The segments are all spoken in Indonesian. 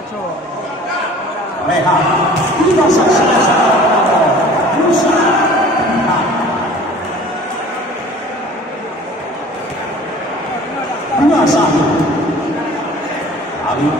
Rehan kita saksikan Musa dua satu lalu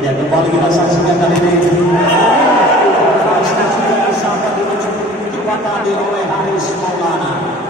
ya kembali kita saksikan kali ini sampai dicepatkan oleh Haris Maulana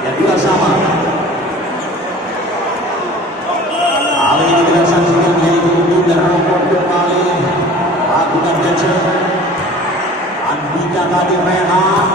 yang juga sama. Kali ini kita saksikan yaitu Bunda Rokok kembali lakukan gece Andika tadi Rehan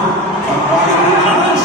kembali Dimas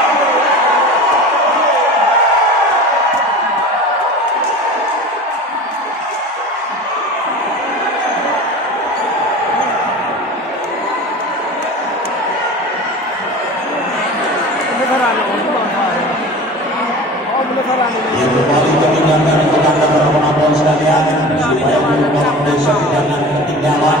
yang kembali ketinggalan untuk anda para penonton sekalian supaya penonton desa jangan ketinggalan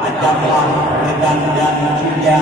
ajaklah rekan dan juga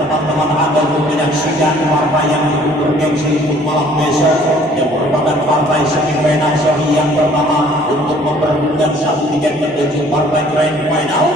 teman-teman anda untuk menyaksikan partai yang bergengsi untuk malam besok yang merupakan partai semifinal seri yang pertama untuk memperebutkan satu tiket menuju partai grand final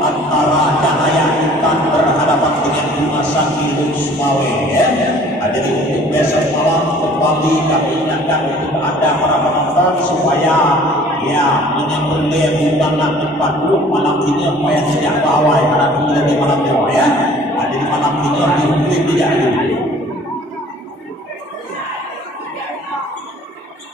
antara Cahaya Intan berhadapan dengan Bima Sakti Luxmawe ya. Jadi untuk besok malam kembali kami ingatkan untuk anda para penonton supaya ya menyambut dia bukan tempat dulu malam ini supaya tidak bawah karena ini di malam bawah ya. Jadi malam ini dihukum tidak dulu.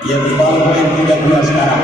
Yang kembali poin 32 sekarang.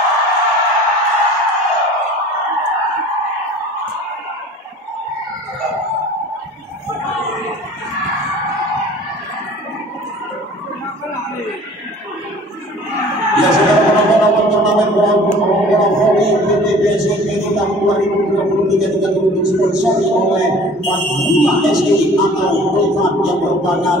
Ya sudah penonton turnamen bola voli PTBSI tahun 2023 disponsori oleh Madura SI atau Privat yang merupakan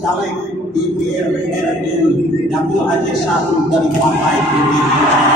caleg DPR RI dapil Aceh 1 dari Partai PTBSI.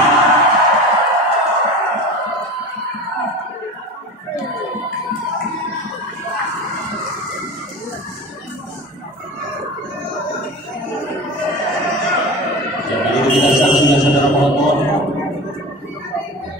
Kita saksikan saudara penonton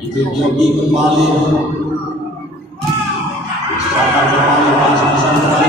itu jogi kembali sekarang kembali pasang kembali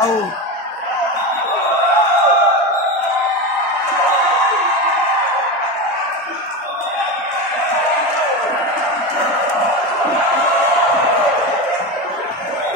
Out.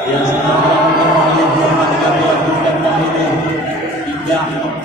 Yang sedang melakukan oleh pertandingan dilakukan kali ini 3-4.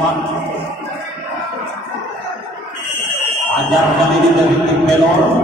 Ajar kali ini dari tim Pelor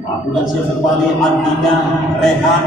lakukan siap kembali Andika Rehan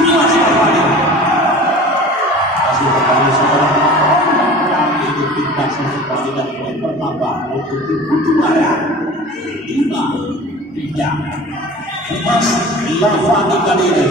masih kembali saudara itu kita kembali dan poin bertambah untuk tim Utara 5-3. Mas Lavani kali ini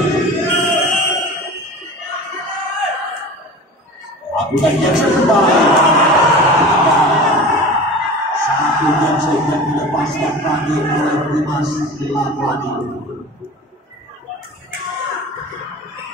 lakukan Jackson kembali. Satu Jackson yang dilepaskan tadi oleh Dimas Lavani.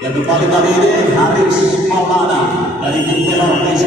Yang kembali kali ini Haris Maulana dari tim Pelor PC.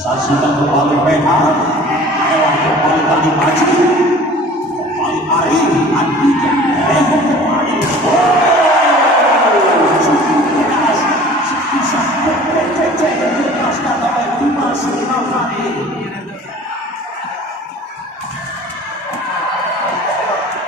Saksikan kembali PH. Lewat kembali tadi Paci. Kembali Ari Andika. Kembali.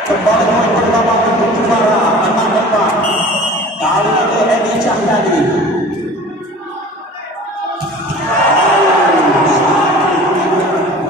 Kembali poin pertama untuk juara 6-4. Kali ini Edi Cahyadi.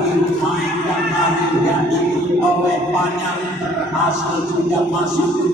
Dimainkan lagi dan itu oleh Panjang berhasil juga masuk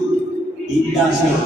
Indasir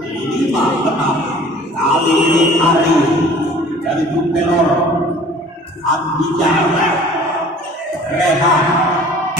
5-6. Kali ini Ari dari tim Pelor Andika Rehan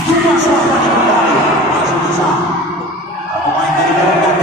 juga selama kembali masih bisa pemain dari Pelor dan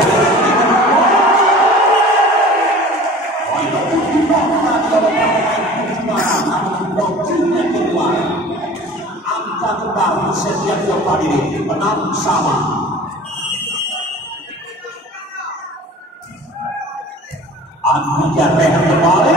angka kembali setiap tempat ini menang sama. Andika Rehan kembali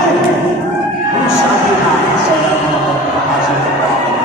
Musabina sedang melakukan berhasil kembali.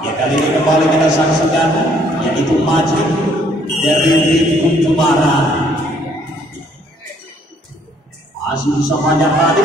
Ya kali ini kembali kita saksikan yaitu Majid dari tim Jumara masih bisa banyak tadi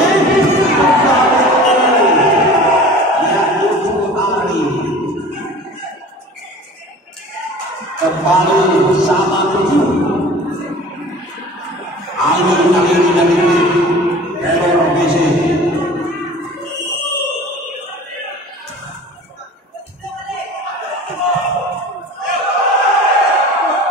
kembali sama 7. Aini kali ini dari Pelor PC.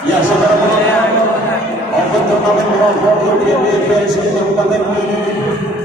Ya saudara penonton, open turnamen World DWP Kabupaten ini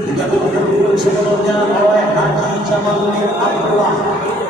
juga didukung sebelumnya oleh Haji Jamaluddin Abdullah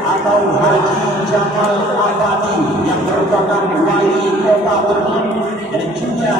atau Haji Jamal Abadi yang merupakan wali kota Bogor dan juga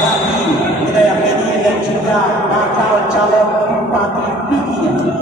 bagi wilayah ini dan juga bakal calon bupati Pidi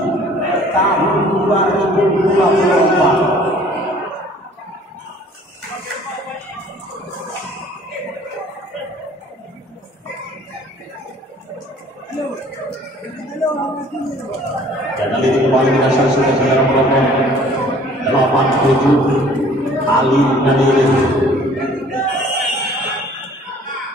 tahun 2024. Dan kali ini kembali kita saksikan saudara penonton 87 Ali Nadiri.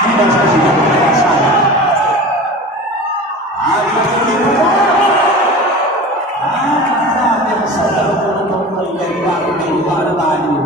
Kita saksikan saya. Ali Nadiri. Yang saudara penonton melebar di luar tadi.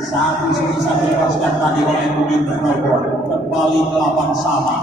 Satu bisa dilepaskan tadi oleh Budi Bernobor. Kembali 8 sama.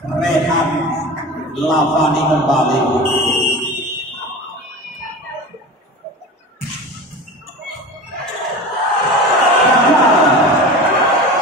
Rehan Lavani kembali.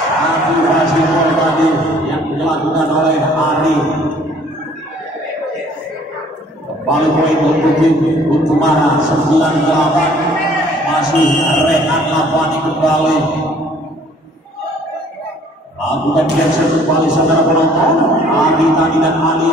Satu masih gol tadi yang dilakukan oleh Ari. Kembali poin untuk Utmara 9-8. Masih Rehan Lavani kembali. Lakukan biasa kembali saudara penonton. Adi tadi dan Ali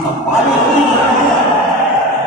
kembali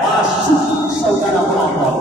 masuk saudara penonton.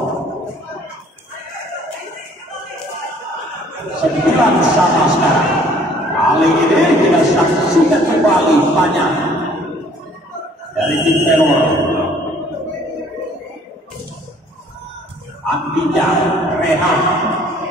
dari tim Pelor. Andija Rehan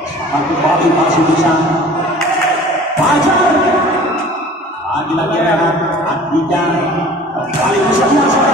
satu kali masih bisa Fajar lagi Rehan. Andija kembali bisa biasa.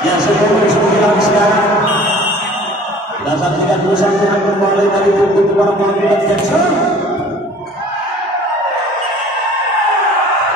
Ya, 10-9 sekarang. Dan saat ini kan berusaha kembali dari untuk para pemain Jackson.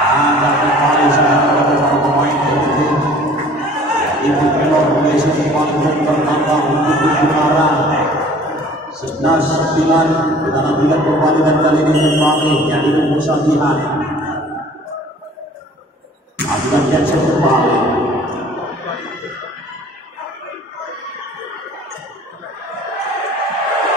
Ada kembali sekarang para pemain dari Ibu Pelor Malaysia kembali bertambah untuk juara 11-9 dengan ambilan kembali dan kali ini kembali yang itu Musabihan. Ambilan Jackson kembali.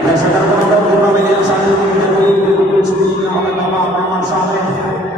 Dan sedang menonton turnamen yang satu ini disebutnya oleh nama Muhammad Saleh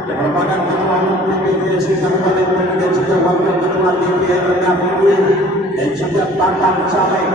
yang merupakan ketua umum PBVSI Kabupaten dan juga wakil ketua DPR KPU dan juga Tatang Saleh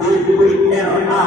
DPRA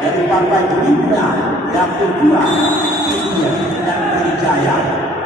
dari Partai Gerindra yang kedua India dan Wijaya.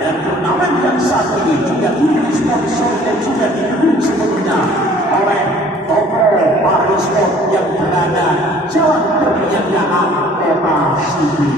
Dan turnamen yang satu ini juga disponsor dan juga didukung sepenuhnya oleh toko Parisport yang berada Jalan Perniagaan Kota Sigi.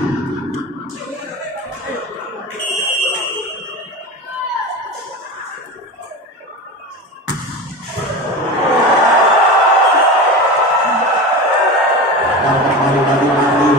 Dan kembali dari Ali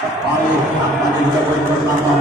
kembali tanpa juga poin bertambah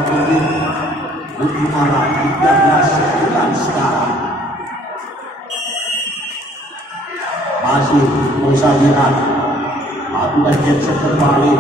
untuk arah 13-9 sekarang. Masih Musabihan Abdullah Jackson kembali.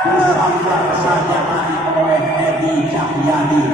Disambar saja tadi oleh Edi Cahyadi.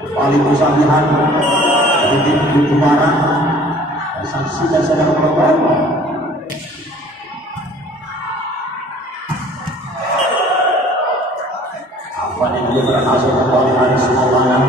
Kembali Musabihan dari tim Bukit Barat. Saksi dan saudara penonton. Apanya dia berhasil kembali hari Maulana.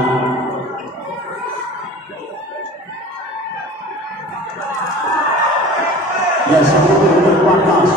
Ya, 10-14.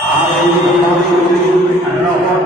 Ali ini kembali ini Rahman.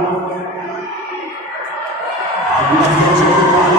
Abdullah Jackson kembali.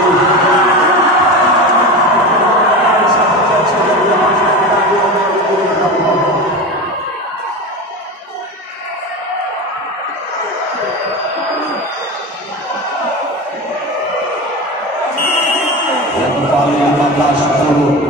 Kembali 15-10.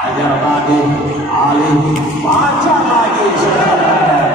Ajar tadi Ali baca lagi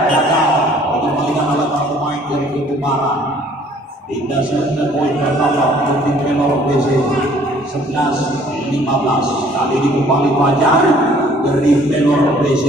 gagal dikembalikan oleh para pemain dari Bukit Barat. Hingga selesai poin bertambah untuk Pelor BC 11-15. Kali ini kembali Fajar dari Pelor BC.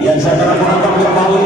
Yang saya penonton kembali,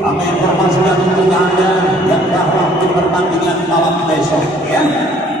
kami informasikan untuk Anda yang bahwa untuk pertandingan malam besok, ya,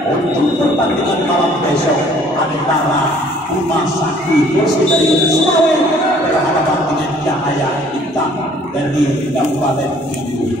untuk pertandingan malam besok antara Bima Sakti versi dari Sulawesi berhadapan dengan Cahaya Hitam dari Kabupaten Tidul.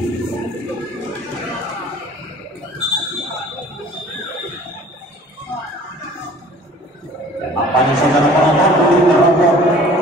Apanya saudara penonton boleh merokok,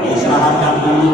istirahatkan dulu.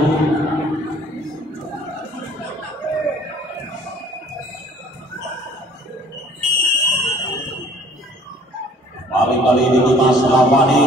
Kali ini Dimas Lawani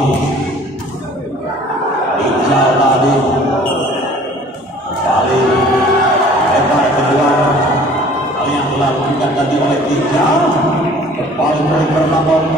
Ijal tadi ketiga kembali poin pertama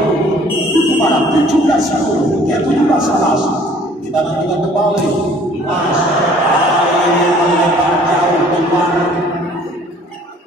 kepada 17-10 ya 17-11. Kita nantikan kembali Mas Ali melempar jauh keluar.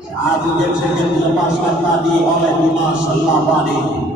Satu game saja dilepaskan tadi oleh Dimas Labani.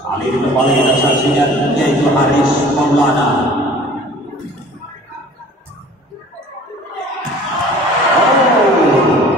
Kali ini kembali kita saksikan yaitu Haris Maulana.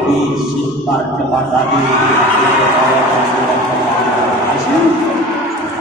Disimpan cepat tadi.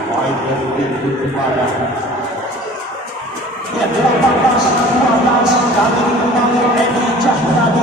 Poin dari pintu kepada. Ya 18-12 kali ini kembali Edi Cahyadi.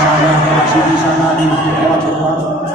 Saya masih di sana di lewat cepat.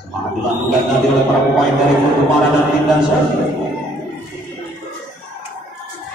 Semangat dilakukan nanti oleh para pemain dari Pertumara dan Tindasan.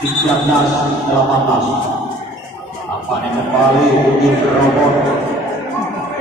19-18. Nampaknya kembali di robot.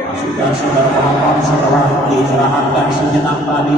Masukkan saudara penonton setelah diistirahatkan sejenak tadi.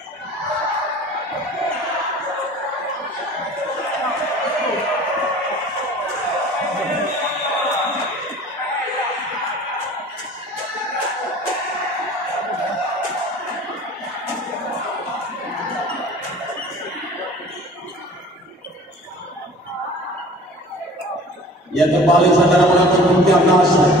Ya kembali saudara menonton 13-18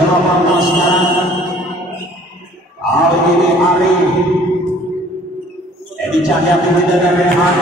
sekarang. Kali ini Ari Edi Cahyadi dan Rehan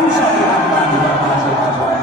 bisa diangkat di berhasil masuk.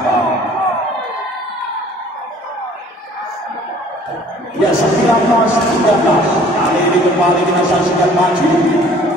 Ya 19-13. Kali ini kembali kita saksikan maju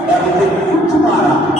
dari tim Pertumara.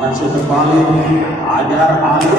Masih kembali Ajar Ali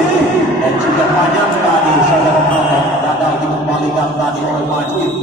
dan juga banyak tadi saudara penonton gagal dikembalikan tadi oleh Majid.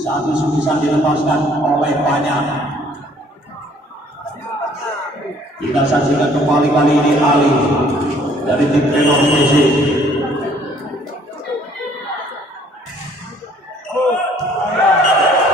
Satu subisan dilepaskan oleh banyak. Kita saksikan kembali kali ini Ali dari tim Renor PC.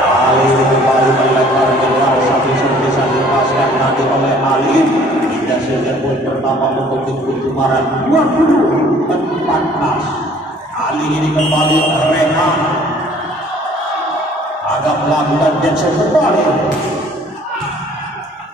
Ali kembali melempar keluar, satu subisan dilepaskan tadi oleh Ali. Hasilnya poin pertama untuk tim Pertumara 20-14. Kali ini kembali Rehan agak melakukan geser kembali.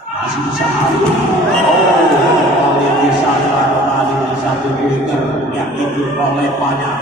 Masih bisa Ali. Kembali disasar tadi di satu winger yang itu oleh banyak.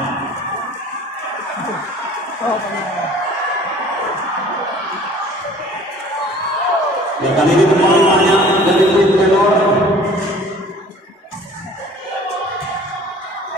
Ya kali ini kembali banyak dari tim Pelor.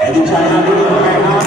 Edi Cahyadi Rehan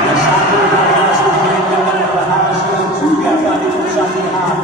ada satu dari hasil mainkan dan berhasil juga tadi bisa lihat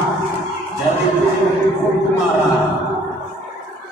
dari tim Pertumara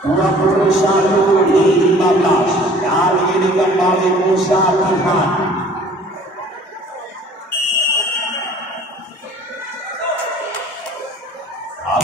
21-15. Kali ini kembali Musa Tuhan.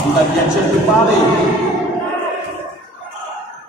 Bukan Jackson kembali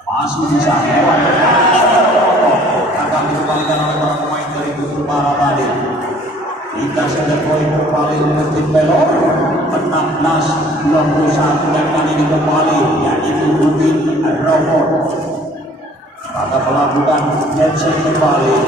masih bisa lewat akan dikembalikan oleh para pemain dari Pertumara tadi. Kita sudah poin kembali untuk tim Pelor 16-21 dan kali ini kembali yaitu Udin Robot akan melakukan Jackson kembali.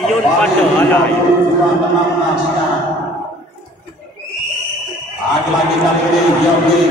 Yun pada ada. Lagi-lagi kali ini Yogi.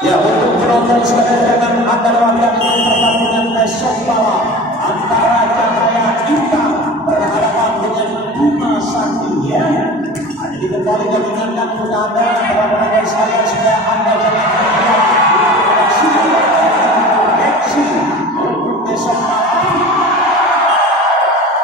Ya untuk Jadi kembali kami ingatkan kepada para saya sudah Anda jangan aksi untuk besok malam.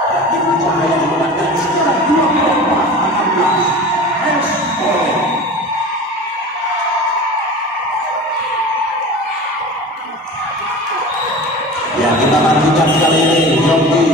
Ya, itu cahaya digunakan sekitar 24:16. Ya, kita lanjutkan kali ini joki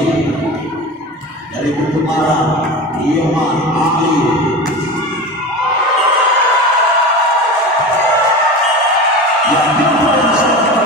dari Kutumara, Yoman Ali. Yang dipoin skor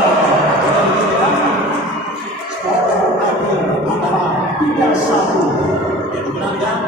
akhir adalah 3-1 yang dimenangkan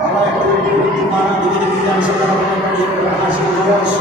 oleh Kutumara dengan bidang secara yang berhasil lolos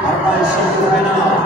partai semifinal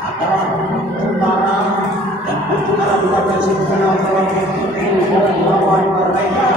antara Kutumara dan Kutumara berlaga semifinal melawan mereka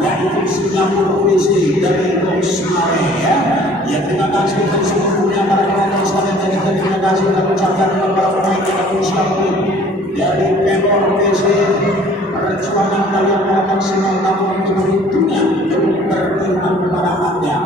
yaitu Singapura FC dari Rosemary ya. Ya, terima kasih untuk seluruhnya para penonton sekalian dan juga terima kasih kami ucapkan kepada para pemain Indonesia dari Pemprov FC. Perjuangan kalian pada maksimal namun keberuntungan demi berpihak kepada Anda.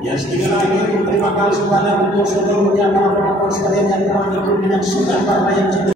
Ya, sekali lagi terima kasih banyak untuk seluruhnya para penonton sekalian yang telah ikut menyaksikan partai yang